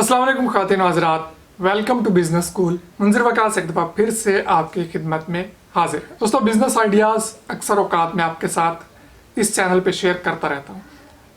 अस्सलाम वालेकुम ख़वातीन व हज़रात, welcome to business school. Munzir Waqas एक दफ़ा फिर से आपकी खिदमत में हाजिर है। दोस्तों, बिज़नेस आइडियाज़ अक्सर औक़ात में आपके साथ इस चैनल पे शेयर करता रहता हूँ,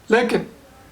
लेकिन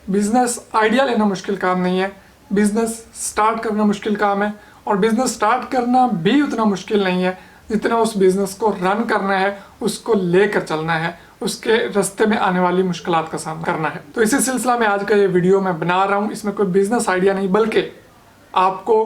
बिज़नेस आइडिया लेना मुश्किल काम नहीं है, बिज़नेस स्टार्ट करना मुश्किल काम है। और बिज़नेस स्टार्ट करना भी उतना मुश्किल नहीं है जितना उस बिज़नेस को रन करना है, उसको लेकर चलना है, उसके रास्ते में आने वाली मुश्किलात का सामना करना है। तो इसी सिलसिला में आज का ये वीडियो मैं बना रहा हूँ। इसमें कोई बिजनेस आइडिया नहीं, बल्कि आपको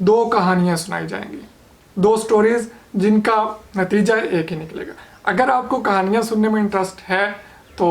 दो कहानियाँ सुनाई जाएंगी, दो स्टोरीज जिनका नतीजा एक ही निकलेगा। अगर आपको कहानियाँ सुनने में इंटरेस्ट है तो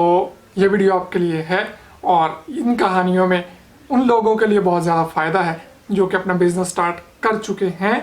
ये वीडियो आपके लिए है। और इन कहानियों में उन लोगों के लिए बहुत ज़्यादा फ़ायदा है जो कि अपना बिजनेस स्टार्ट कर चुके हैं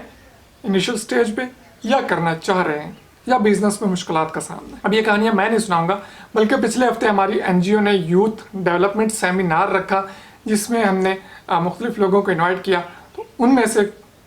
इनिशियल स्टेज पे, या करना चाह रहे हैं, या बिजनेस में मुश्किलात का सामना। अब ये कहानियाँ मैं नहीं सुनाऊंगा, बल्कि पिछले हफ्ते हमारी एनजीओ ने यूथ डेवलपमेंट सेमिनार रखा, जिसमें हमने मुख्तलिफ लोगों को इनवाइट किया। तो उनमें से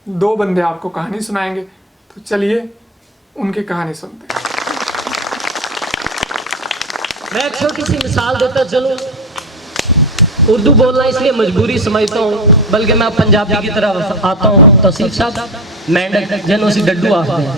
दो बंदे आपको कहानी सुनाएंगे। तो चलिए उनकी कहानी सुनते हैं। मैं एक छोटी सी मिसाल देता चलूं। उर्दू बोलना इसलिए मजबूरी समझता हूँ, बल्कि मैं पंजाबी की तरफ आता हूँ। तौसीफ साहब मेंढक जिन्हों असीं डड्डू आखते हैं,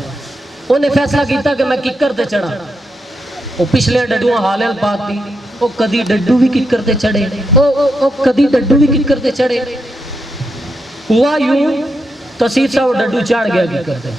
उन्हें फैसला किया कि मैं किक्कर ते चढ़ा। वो पिछले डड्डूआ हालल पाती, वो कदी डड्डू भी किक्कर ते चढ़े, ओ कदी डड्डू भी किक्कर ते चढ़े। हुआ यूं, तौसीफ साहब डड्डू चढ़ गया किक्कर ते।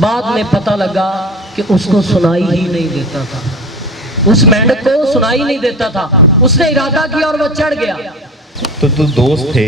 बाद में पता लगा कि उसको सुनाई ही नहीं देता था, उस मेंढक को सुनाई नहीं देता था। उसने इरादा किया और वो चढ़ गया। तो दोस्त थे,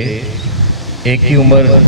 एक की उम्र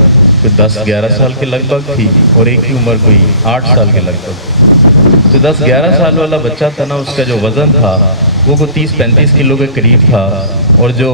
कोई 10-11 साल के लगभग थी और एक की उम्र कोई 8 साल के लगभग। तो 10-11 साल वाला बच्चा था ना, उसका जो वज़न था वो कोई 30-35 किलो के करीब था, और जो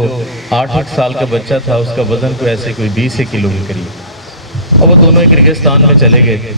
8 साल का बच्चा था उसका वज़न कोई ऐसे कोई 20 किलो के करीब। और वो दोनों एक रेगिस्तान में चले गए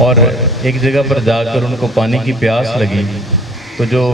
और एक जगह पर जाकर उनको पानी की प्यास लगी। तो जो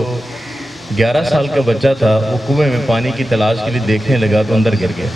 11 साल का बच्चा था वो कुएं में पानी की तलाश के लिए देखने लगा तो अंदर गिर गया।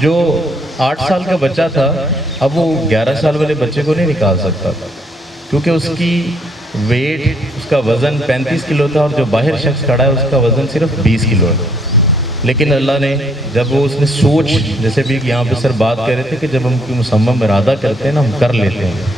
जो 8 साल का बच्चा था, अब वो 11 साल वाले बच्चे को नहीं निकाल सकता था, क्योंकि उसकी वेट, उसका वज़न 35 किलो था, और जो बाहर शख्स खड़ा है उसका वज़न सिर्फ 20 किलो है। लेकिन अल्लाह ने, जब वो उसने सोच, जैसे भी यहाँ पे सर बात कर रहे थे कि जब हम कोई मुसम्मम इरादा करते हैं ना, हम कर लेते हैं,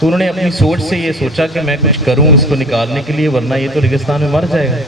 तो उन्होंने अपनी सोच से ये सोचा कि मैं कुछ करूं इसको निकालने के लिए, वरना ये तो रेगिस्तान में मर जाएगा।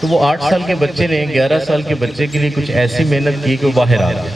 तो वो 8 साल के बच्चे ने 11 साल के बच्चे के लिए कुछ ऐसी मेहनत की कि वो बाहर आ गया।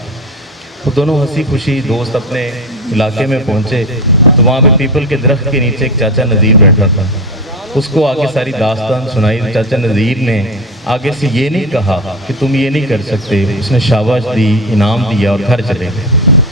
तो दोनों हंसी खुशी दोस्त अपने इलाके में पहुंचे। तो वहाँ पे पीपल के दरख्त के नीचे एक चाचा नज़ीर बैठा था। उसको आगे सारी दास्तान सुनाई। चाचा नज़ीर ने आगे से ये नहीं कहा कि तुम ये नहीं कर सकते, उसने शाबाश दी, इनाम दिया और घर चले गए।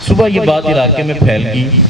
सुबह ये बात इलाके में फैल गई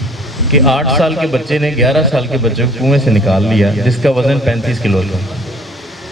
कि 8 साल के बच्चे ने 11 साल के बच्चे को कुएं से निकाल लिया, जिसका वज़न 35 किलो था।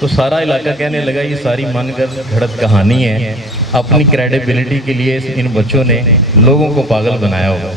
तो सारा इलाका कहने लगा ये सारी मनगढ़ंत घड़त कहानी है, अपनी क्रेडिबिलिटी के लिए इन बच्चों ने लोगों को पागल बनाया होगा।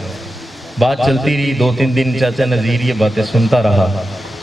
बात चलती रही, 2-3 दिन चाचा नज़ीर ये बातें सुनता रहा।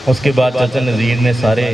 उसके बाद चाचा नज़ीर ने सारे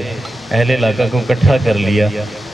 अहले इलाका को इकट्ठा कर लिया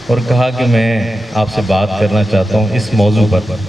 और कहा कि मैं आपसे बात करना चाहता हूँ इस मौजू पर।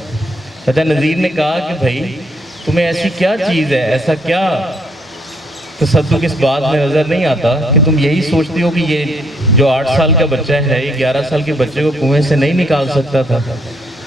चाचा नज़ीर ने कहा कि भाई, तुम्हें ऐसी क्या चीज़ है, ऐसा क्या तसद्दुक़ इस बात में नज़र नहीं आता कि तुम यही सोचती हो कि ये जो 8 साल का बच्चा है, ये 11 साल के बच्चे को कुएं से नहीं निकाल सकता था।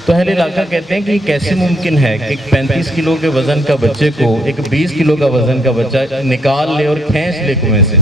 तो अहले इलाका कहते हैं कि ये कैसे मुमकिन है कि 35 किलो के वज़न का बच्चे को एक 20 किलो का वज़न का बच्चा निकाल ले और खींच ले कुएं से।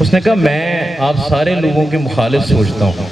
उसने कहा, मैं आप सारे लोगों के मुखालिफ सोचता हूँ।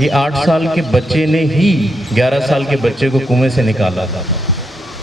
ये 8 साल के बच्चे ने ही 11 साल के बच्चे को कुएं से निकाला था।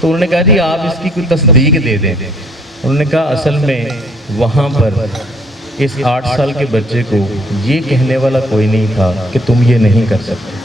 तो उन्होंने कहा, जी आप इसकी कोई तस्दीक दे दें। उन्होंने कहा, असल में वहाँ पर इस 8 साल के बच्चे को ये कहने वाला कोई नहीं था कि तुम ये नहीं कर सकते।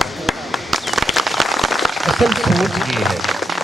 असल सोच ये है,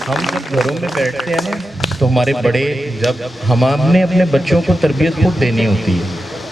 हम जब घरों में बैठते हैं ना, तो हमारे बड़े, जब हमने अपने बच्चों को तरबियत खुद देनी होती है।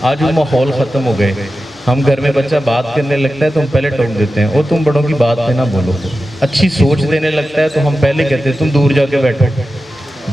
आज वो माहौल ख़त्म हो गए। हम घर में बच्चा बात करने लगता है तो हम पहले टोक देते हैं, और तुम बड़ों की बात पे ना बोलो। अच्छी सोच देने लगता है तो हम पहले कहते हैं तुम दूर जाके बैठो।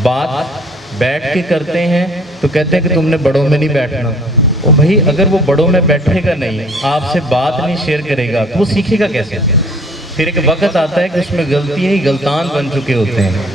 बात बैठ के करते हैं तो कहते हैं कि तुमने बड़ों में नहीं बैठना। ओ भाई, अगर वो बड़ों में बैठेगा नहीं, आपसे बात नहीं शेयर करेगा, तो वो सीखेगा कैसे? फिर एक वक्त आता है कि उसमें गलतियाँ ही गलतान बन चुके होते हैं,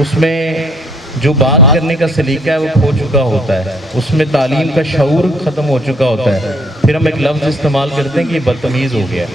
उसमें जो बात करने का सलीका है वो खो चुका होता है, उसमें तालीम का शऊर ख़त्म हो चुका होता है। फिर हम एक लफ्ज़ इस्तेमाल करते हैं कि ये बदतमीज़ हो गया।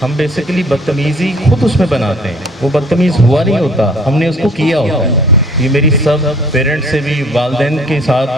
हम बेसिकली बदतमीज़ी खुद उसमें बनाते हैं, वो बदतमीज़ हुआ नहीं होता, हमने उसको किया होता है। ये मेरी सब पेरेंट्स से भी, वालिदैन के साथ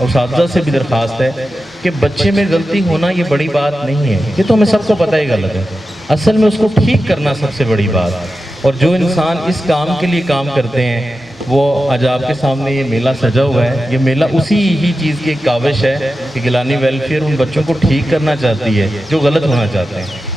और उस्ताद से भी दरख्वास्त है कि बच्चे में गलती होना ये बड़ी बात नहीं है, ये तो हमें सबको पता ही गलत है, असल में उसको ठीक करना सबसे बड़ी बात है। और जो इंसान इस काम के लिए काम करते हैं, वो आज आपके सामने ये मेला सजा हुआ है, ये मेला उसी ही चीज़ की एक काविश है कि गिलानी वेलफेयर उन बच्चों को ठीक करना चाहती है जो गलत होना चाहते हैं।